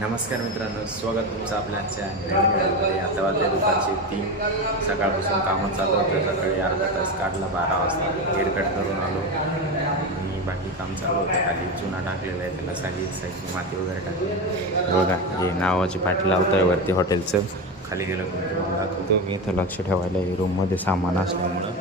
नमस्कार मित्रांनो, स्वागत तुमचं आपल्या आजच्या नवीन व्हिडिओमध्ये. आता वाजले दुपारचे 3. सकाळपासून कामं चालू होतं. सकाळी अर्धा तास काढला, 12 वाजता हेअर कट करून आलो आणि बाकी काम चालू होतं. खाली चुना टाकलेला आहे, त्याला साईडची माती वगैरे टाकली. बघा हे नावाची पाठी लावतो आहे वरती हॉटेलचं. खाली गेलं पण जात होतो मी, इथं लक्ष ठेवायला रूममध्ये सामान असल्यामुळं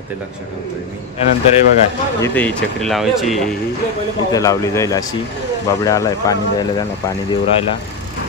इथे लक्ष ठेवतोय मी. त्यानंतर हे बघा इथे ही चक्री लावायची, इथं लावली जाईल अशी. बाबड्या आलाय पाणी द्यायला, त्यांना पाणी देऊ राहिला.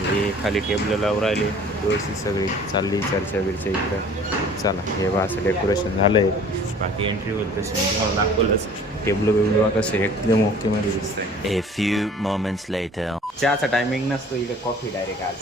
हे खाली टेबल लावून राहिले, व्यवस्थित सगळी चालली चर्चा बिरच्या इकडं. चला हे बा असं डेकोरेशन झालं आहे. बाकी एंट्री होईल तशी तुम्हाला दाखवलंच. टेबल बिबल कसं एकदम ओकेमध्ये दिसत आहे. A few moments later. चहाचा टायमिंग नसतो इकडे, कॉफी डायरेक्ट आज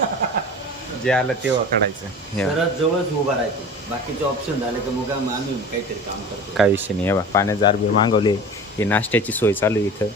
जे आलं तेव्हा काढायचं. घरात जवळच उभा राहतो, बाकीचे ऑप्शन झाले तर मग आम्ही काहीतरी काम करतो. काही विषय नाही. हे बा पाण्याचे आरबीर मागवले. हे नाश्त्याची सोय चालू आहे इथं.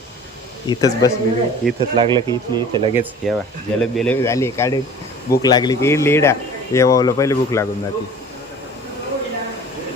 इथंच बसली, इथंच लागलं की इथे लगेच हे बा जलब बेलब झाली काढे. भूक लागली की इडली इडा हे बावलं पहिले भूक लागून जाते.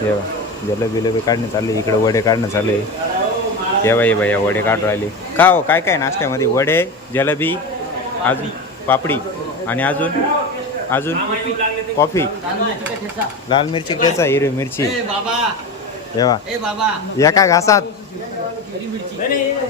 हे बा जलब बेलब काढणं चालू आहे. इकडं वडे काढणं चालू आहे. हे बाई वडे काढून राहिले का हो. काय काय नाश्त्यामध्ये वडे, जलेबी, अजून पापडी आणि अजून कॉफी, लाल मिरची ठेचा, हिरवी मिरची. एका घासात.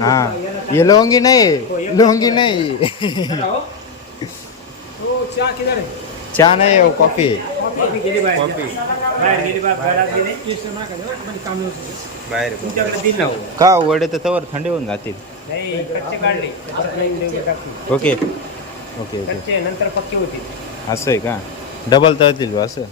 हा ये लोंगी नाही चहा नाही हो, कॉफी. बाहेर का वडे तर तवर थंड होऊन जातील. ओके ओके ओके नंतर पक्के होतील. असं आहे का, डबल तळतील असं.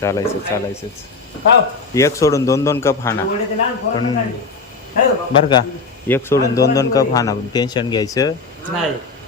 चालायचंच. एक सोडून 2-2 कप हाना पण बरं का. एक सोडून 2-2 कप हाना पण टेन्शन घ्यायचं.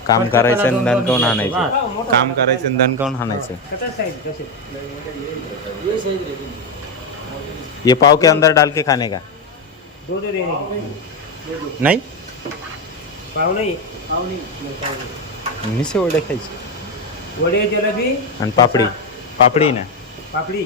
काम करायचं आणि दणकावून हाणायचं. काम करायचं आणि दणकावून हाणायचं. ये पाव के अंदर डाल के खाने का नाही. पाव नाही, निसे वडे खायचे वडे, जलेबी आणि पापडी ना पापडी.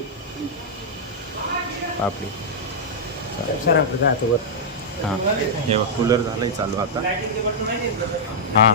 हां हे कूलर झालंय चालू आता. हां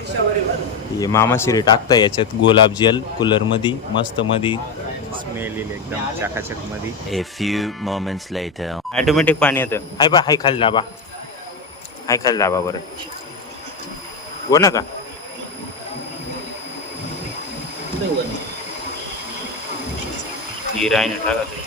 हे मामाशिरी टाकताय याच्यात गुलाब जल कूलरमध्ये. मस्त मध्ये स्मेल येईल एकदम चकाचक मध्ये. A few moments later. Automatic पाणी येतं. हाय खाली दाबा बरं हो ना का. ही राही ना टाका ते.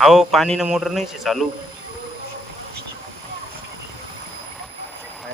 अहो पाणीनं मोटर नाही चालू.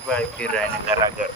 बाय फिर राही ना घराघर.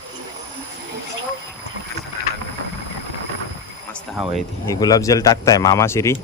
मस्त हवा आहे ती. हे गुलाबजल टाकताय मामाशिरी,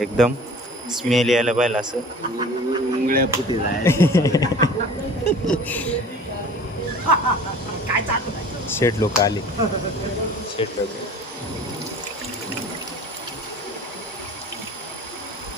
एकदम स्मेल यायला पाहिजे असं. उंगळ्या पुती जाय. शेठ लोक आले.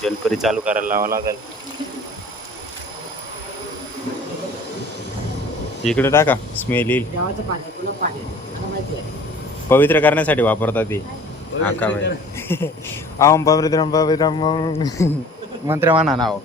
जलपरी चालू करायला लावा लागेल. इकडे टाका, स्मेल येईल. पवित्र करण्यासाठी वापरतात ते. आम पवित्रम मंत्र म्हणा नाव.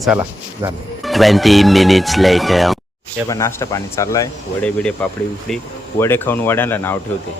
चला झालं. 20 minutes later. हे पण नाश्ता पाणी चाललाय. वडे बिडे, पापडी बिपडी. वडे खाऊन वड्यांना नाव ठेवते.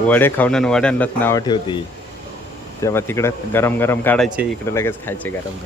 वडे खाऊन आणि वड्यांनाच नाव ठेवते. तेव्हा तिकडं गरम काढायचे, इकडं लगेच खायचे गरम.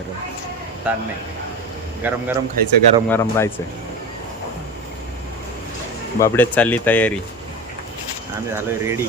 ताण नाही. गरम खायचं, गरम राहायचं. बाबड्यात चालली तयारी. आम्ही झालो रेडी.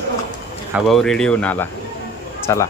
हा भाऊ रेडी होऊन आला. चला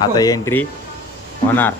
आता एंट्री होणार.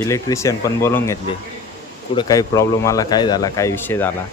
इलेक्ट्रिशियन पण बोलवून घेतले. कुठं काही प्रॉब्लेम आला, काय झाला, काय विषय झाला,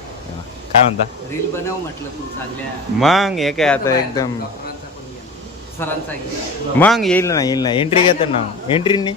काय म्हणता. रील बनव म्हटलं तू चांगल्या. मग हे काय आता एकदम सरांचा मग येईल ना एंट्री घेतात ना. एंट्री नाही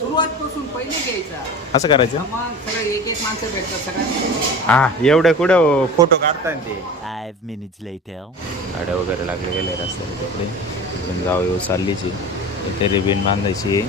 सुरुवातपासून पहिले घ्यायचा. असं करायचं. मग सगळे एक माणसं भेटतात सगळ्यांना. हा एवढं कुठं फोटो काढताय ते. 5 minutes later. गाड्या वगैरे लागले गेले रस्त्याने तिकडे. इकडून जाऊ येऊ चाललीची. इथे रिबीन बांधायची आहे,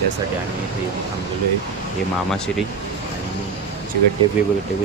त्यासाठी आम्ही इथे थांबलेलो आहे. हे मामाशिरी आणि सगळे टेबी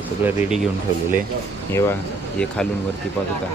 सगळं रेडी घेऊन ठेवलेले. हे बघा हे खालून वरती पाहत होता.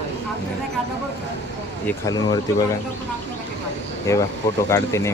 हे खालून वरती बघा. हे बघा फोटो काढते नाही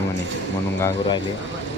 म्हणून गागू राहिले.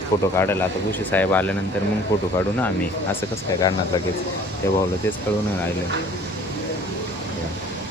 फोटो काढायला. आता भुसे साहेब आल्यानंतर मग फोटो काढू ना आम्ही, असं कसं काय काढणार लगेच. ते भाऊला तेच कळून राहिलं.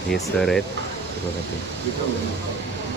हे सर आहेत ते बघा, ते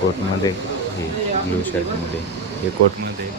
कोटमध्ये, हे ब्लू शर्टमध्ये, हे कोटमध्ये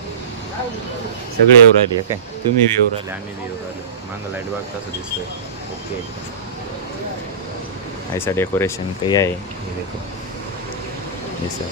सगळे येऊ राहिले काय. तुम्ही बी येऊ राहिले, आम्ही बी येऊ राहिलो. मागं लाईट बाग कसं दिसतोय. ओके ऐसा डेकोरेशन काही आहे. हे देखो ये सर,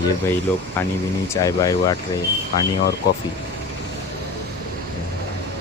ये भाई लोग पानी बिनी चाय बाय वाट रहे, पानी और कॉफ़ी.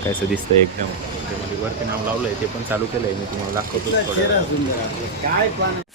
कैसं दिसतं एकदम. त्यामध्ये वरती नाव लावलं आहे, ते पण चालू केलं आहे. मी तुम्हाला दाखवतो थोडं.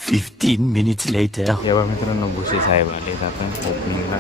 15 minutes later. तेव्हा मित्रांनो भुसे साहेब आले आता ओपनिंगला.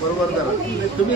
बरोबर तुम्ही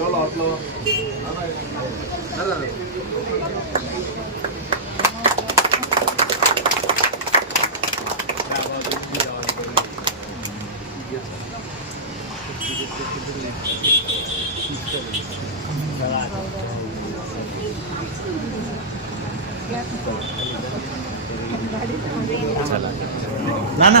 ना ना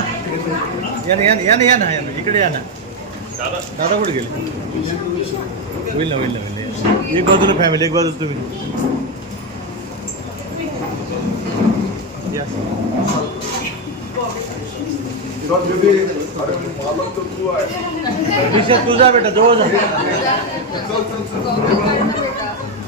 या ना या ना या ना या ना इकडे या ना. दादा कुठे गेले. होईल ना होईल ना होईल. एक बाजूला फॅमिली, एक बाजूला तुम्ही. विषय तुझा बेटा जवळ जा.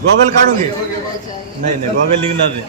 गॉगल काढून घे. नाही नाही गॉगल निघणार नाही.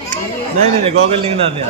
नाही नाही गॉगल निघणार नाही.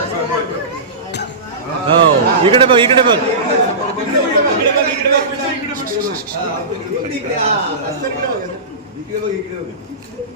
हो इकडे बघ इकडे बघ.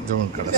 जवळ काढा.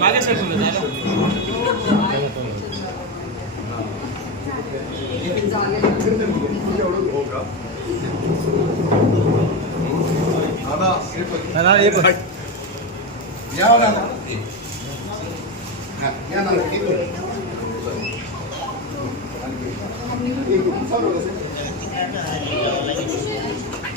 मागे सर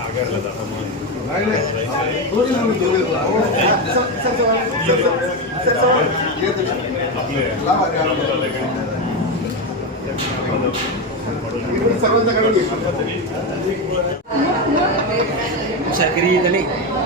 आगारला जातो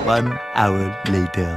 One hour later.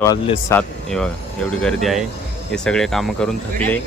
वाजले 7. हे बघा एवढी गर्दी आहे. हे सगळे कामं करून थकले,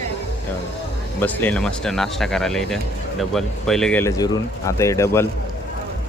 बसले ना मस्त नाश्ता करायला इथं. डबल पहिलं गेलं जिरून, आता हे डबल.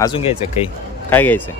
अजून घ्यायचं काही, काय घ्यायचं.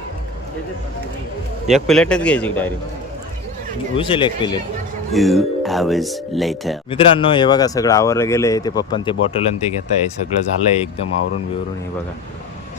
एक प्लेटच घ्यायची डायरेक्ट. उचल एक प्लेट. 2 hours later. मित्रांनो हे बघा सगळं आवरलं गेलं आहे. ते पप्पा ते बॉटल आणि ते घेत आहे. सगळं झालं आहे एकदम आवरून बिवरून. हे बघा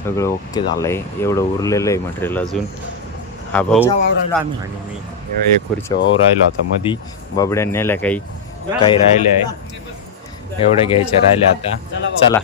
सगळं ओके झालं आहे. एवढं उरलेलं आहे मटेरियल अजून. हा भाऊ आणि मी एक खुर्च्या वावर राहिलो आता मधी. बबड्या नेल्या काही काही राहिल्या आहे. एवढ्या घ्यायच्या राहिल्या आता. चला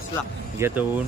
घेतो ऊन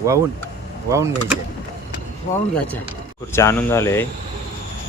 वाहून घ्यायच्या. खुर्च्या आणून झाले.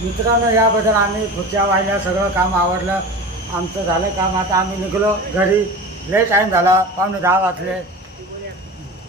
मित्रांनो याबद्दल आम्ही खुर्च्या वाहिल्या, सगळं काम आवडलं. आमचं झालं काम. आता आम्ही निघलो घरी. लय टाईम झाला, 9:45 वाजले.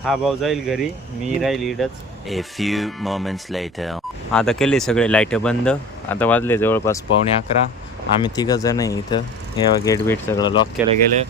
हा भाऊ जाईल घरी, मी राहील इडच. A few moments later. आता केले सगळे लाईट बंद. आता वाजले जवळपास 11:15. आम्ही 3 जण आहे इथं. हे गेट बीट सगळं लॉक केलं गेलं.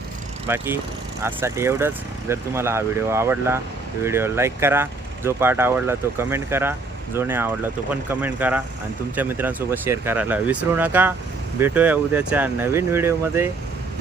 बाकी आजसाठी एवढंच. जर तुम्हाला हा व्हिडिओ आवडला तर व्हिडिओ लाईक करा. जो पार्ट आवडला तो कमेंट करा. जो नाही आवडला तो पण कमेंट करा. आणि तुमच्या मित्रांसोबत शेअर करायला विसरू नका. भेटूया उद्याच्या नवीन व्हिडिओमध्ये.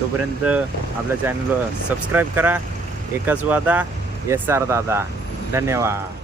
तोपर्यंत आपल्या चॅनलवर सबस्क्राईब करा. एकच वादा, SR दादा. धन्यवाद.